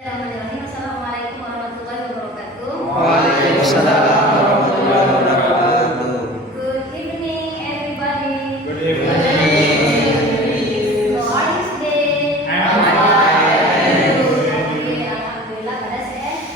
Bismillahirrahmanirrahim. Assalamualaikum warahmatullahi wabarakatuh. Waalaikumsalam warahmatullahi wabarakatuh. Good evening, everybody. Good evening. How are you today? I'm fine. Oke, alhamdulillah pada sehat.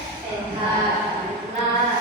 Nah,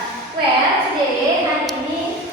today hari ini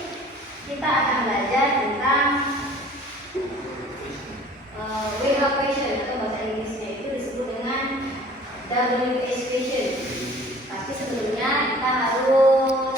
kita akan belajar tentang way of question atau bahasa Inggrisnya itu disebut dengan WH question. Tapi sebelumnya kita harus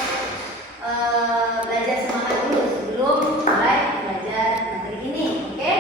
belajar semangat dulu sebelum mulai belajar materi ini, oke?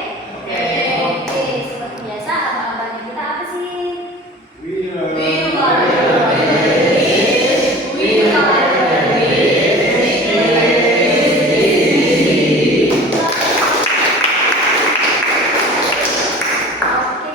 Oke, seperti biasa abang-abangnya kita apa sih? Oke,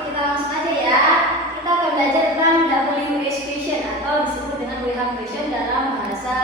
kita langsung aja ya. Kita akan belajar tentang WH question atau disebut dengan WH question dalam bahasa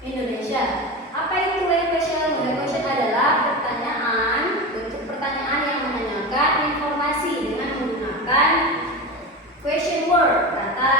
Indonesia. Apa itu WH question? WH question adalah pertanyaan, bentuk pertanyaan yang menanyakan informasi dengan menggunakan question word, kata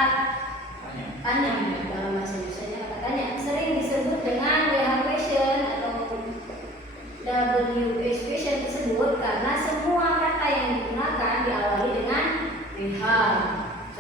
tanya. Dalam bahasa Indonesia kata tanya sering disebut dengan WH question atau WH question tersebut karena semua kata yang digunakan diawali dengan WH.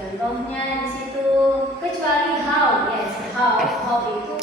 Contohnya di situ kecuali how, yes, how itu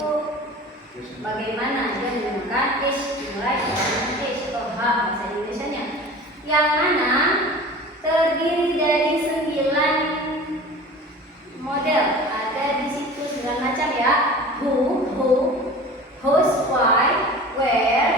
bagaimana, dia menggunakan is, dimulai dengan is atau h bahasa Indonesianya, yang mana terdiri dari 9 model. Ada di situ 9 macam ya. Who, whose, why, where,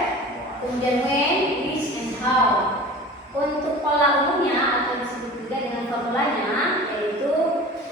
kemudian when, which, and how. Untuk pola umumnya atau disebut juga dengan formulanya yaitu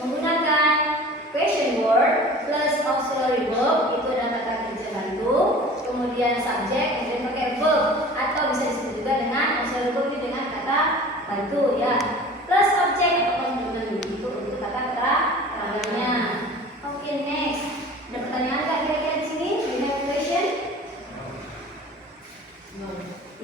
menggunakan question word plus auxiliary verb, itu adalah kata kerja bantu, kemudian subjek, kemudian pakai verb atau bisa disebut juga dengan auxiliary verb dengan kata bantu ya, plus objek atau komplement itu untuk kata terakhirnya. Oke, next. Ada pertanyaan nggak kira-kira di sini? Do you have a question?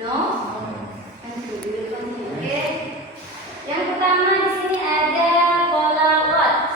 No? Oke. Yang pertama di sini ada pola what.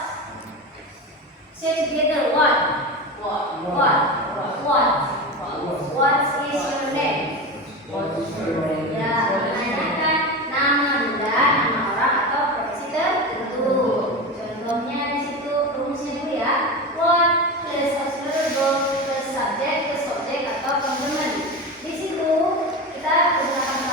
Say together what. What is your name? Ya, menanyakan nama benda, nama orang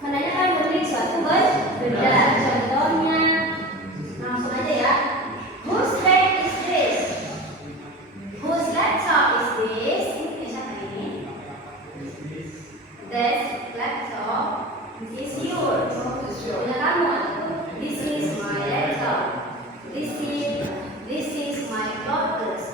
menanyakan memberi suatu benda. Contohnya, langsung aja ya. Whose bag is this? Whose laptop is this? Ini siapa ini? This laptop is yours. Punya kamu atau this is my laptop. This is my clothes.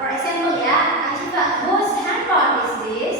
For example ya, juga whose handphone is this?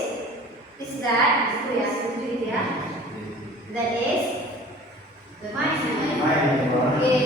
Is that? Itu ya, setuju ya. That is mine. Oke.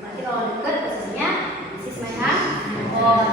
Berarti kalau dekat posisinya this is my handphone.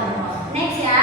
Next ya.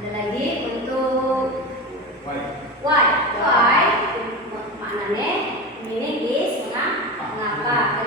Ada lagi untuk why. Maknanya meaning is kenapa.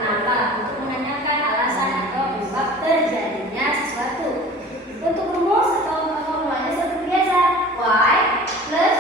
Untuk menanyakan alasan atau penyebab terjadinya sesuatu. Untuk rumus atau formulanya seperti biasa. Why plus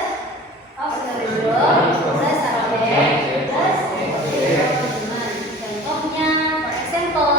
auxiliary verb plus subject plus argument. Contohnya, for example,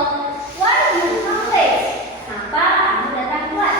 why you come late? Kenapa kamu datang telat?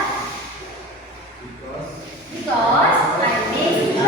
Because I missed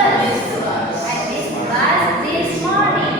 bus. I missed bus this morning.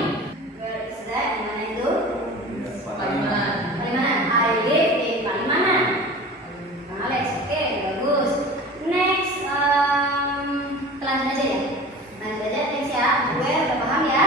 Where is that? Di mana itu? Palimanan. I live in Palimanan. Bang Alex, oke, bagus. Next, lanjut aja ya. Next ya. Where, udah paham ya?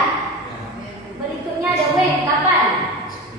Berikutnya ada when, kapan?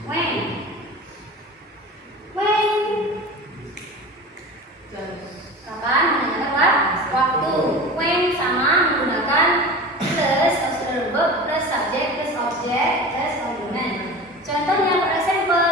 When. Kapan? Menanyakan waktu. When sama menggunakan plus auxiliary verb plus subject plus object plus argument. Contohnya, for example,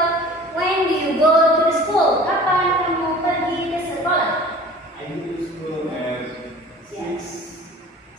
when do you go to the school? Kapan kamu pergi ke sekolah? Yes.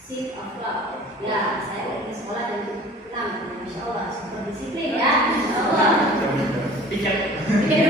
6 o'clock. Ya, saya pergi ke sekolah jam 6. Masya Allah, super disiplin ya. Masya Allah. Pikir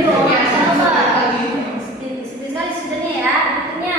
dulu, Masya Allah. Disiplin sekali sebenarnya ya. Berikutnya,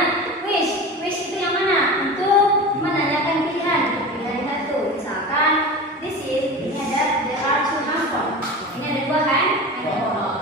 wish itu yang mana? Untuk menanyakan pilihan. Pilihan satu. Misalkan, ini ada there are 2 handphone. Ini ada 2 handphone.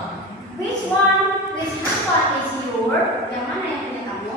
Which handphone is your? Yang mana yang punya kamu?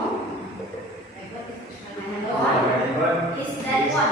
Handphone is that one.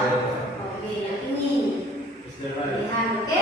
Oke, yang ini. Pilihan, oke?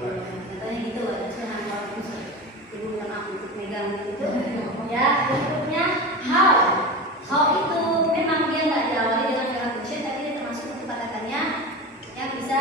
Contohnya gitu, ada handphone. Ibu minta maaf untuk megang gitu. Ya, berikutnya how. How itu memang dia nggak diawali dengan verb question, tapi dia termasuk untuk kata-katanya yang bisa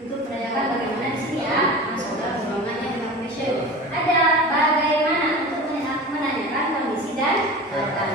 untuk menanyakan bagaimana di sini ya. Masuk dalam golongannya verb question. Ada bagaimana untuk menanyakan kondisi dan keadaan.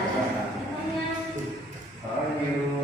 Contohnya, how are you?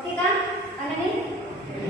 Oke kan? Kan ini?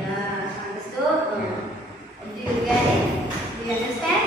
Ya, habis itu. Do you get it? Do you understand?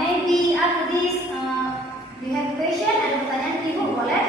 Maybe after this, do you have question? Ada pertanyaan ibu boleh?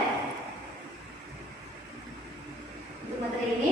Untuk materi ini?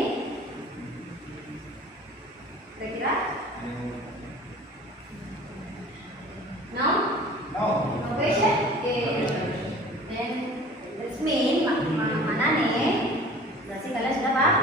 Kira-kira? No? No question? Okay. Then let's mean mana nih? Berarti kalian sudah pak?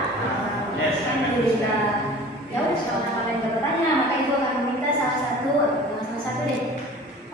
Yes. Alhamdulillah. Ya udah, kalau kalian bertanya, maka ibu akan meminta salah satu deh.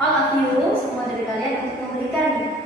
All of you, semua dari kalian untuk memberikan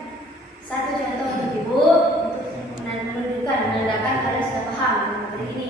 satu contoh untuk ibu untuk menandakan kalian sudah paham materi ini.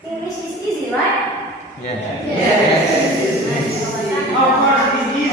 English is easy, right? Of course, it's easy.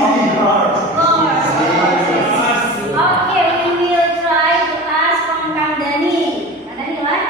Okay, we will try to ask from Kang Dani. Kang Dani, what?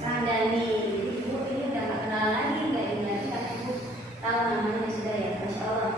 Kang Dani. Ibu ini udah gak kenal lagi, gak ini lagi, karena ibu tahu namanya sudah ya, Masya Allah.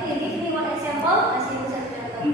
Give me one example. Kasih ibu satu contoh.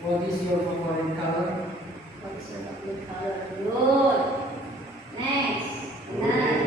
What is your favorite color? What is your favorite color? Good. Next. Nah.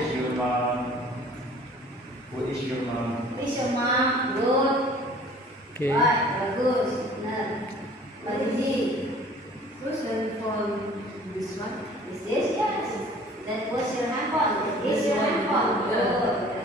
Who is your mom? Who is your mom? Good. Okay. Right, bagus. Benar. Mbak Zizi. Who's your phone? This one? Is this? Yes. That was your handphone. Is your handphone? Good.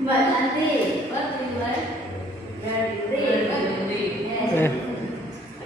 Mbak Nanti. What do you like? Very good. Yes.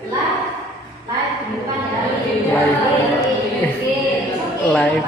Live di depan ya. Live.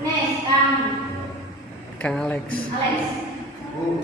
Next, Kang Alex. Alex. Who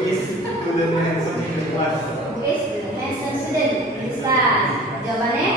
is student handsome in the class? Who is the handsome student in this class? Jawabannya?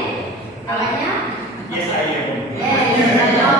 Jawabannya? Yes, I am. Yes, I know.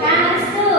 Counts two.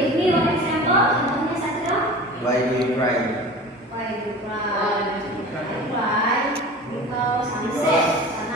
Give me one example. Contohnya satu dong. Why do you cry? Why do you cry? I cry because I'm sad.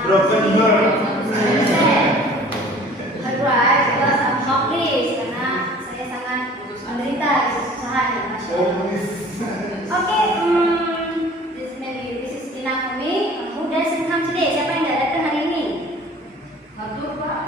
Broken heart. Sunset. I cry because I'm hopeless. Karena saya sangat menderita kesusahan dan masalah. Okay, this is enough for me. Who doesn't come today? Siapa yang tidak datang hari ini? Satu, Pak.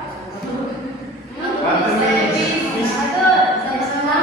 Sama-sama.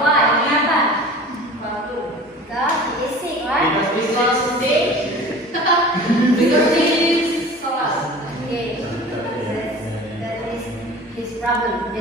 Why? Kenapa? Because he is sick, right? Okay. That is his problem.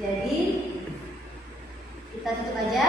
Jadi kita tutup aja.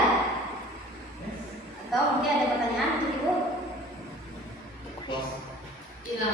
Atau mungkin ada pertanyaan untuk Ibu? Sudah.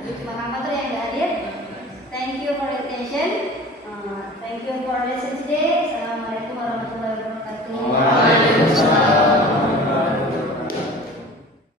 Terima kasih yang hadir. Thank you for your attention. Thank you for listening today.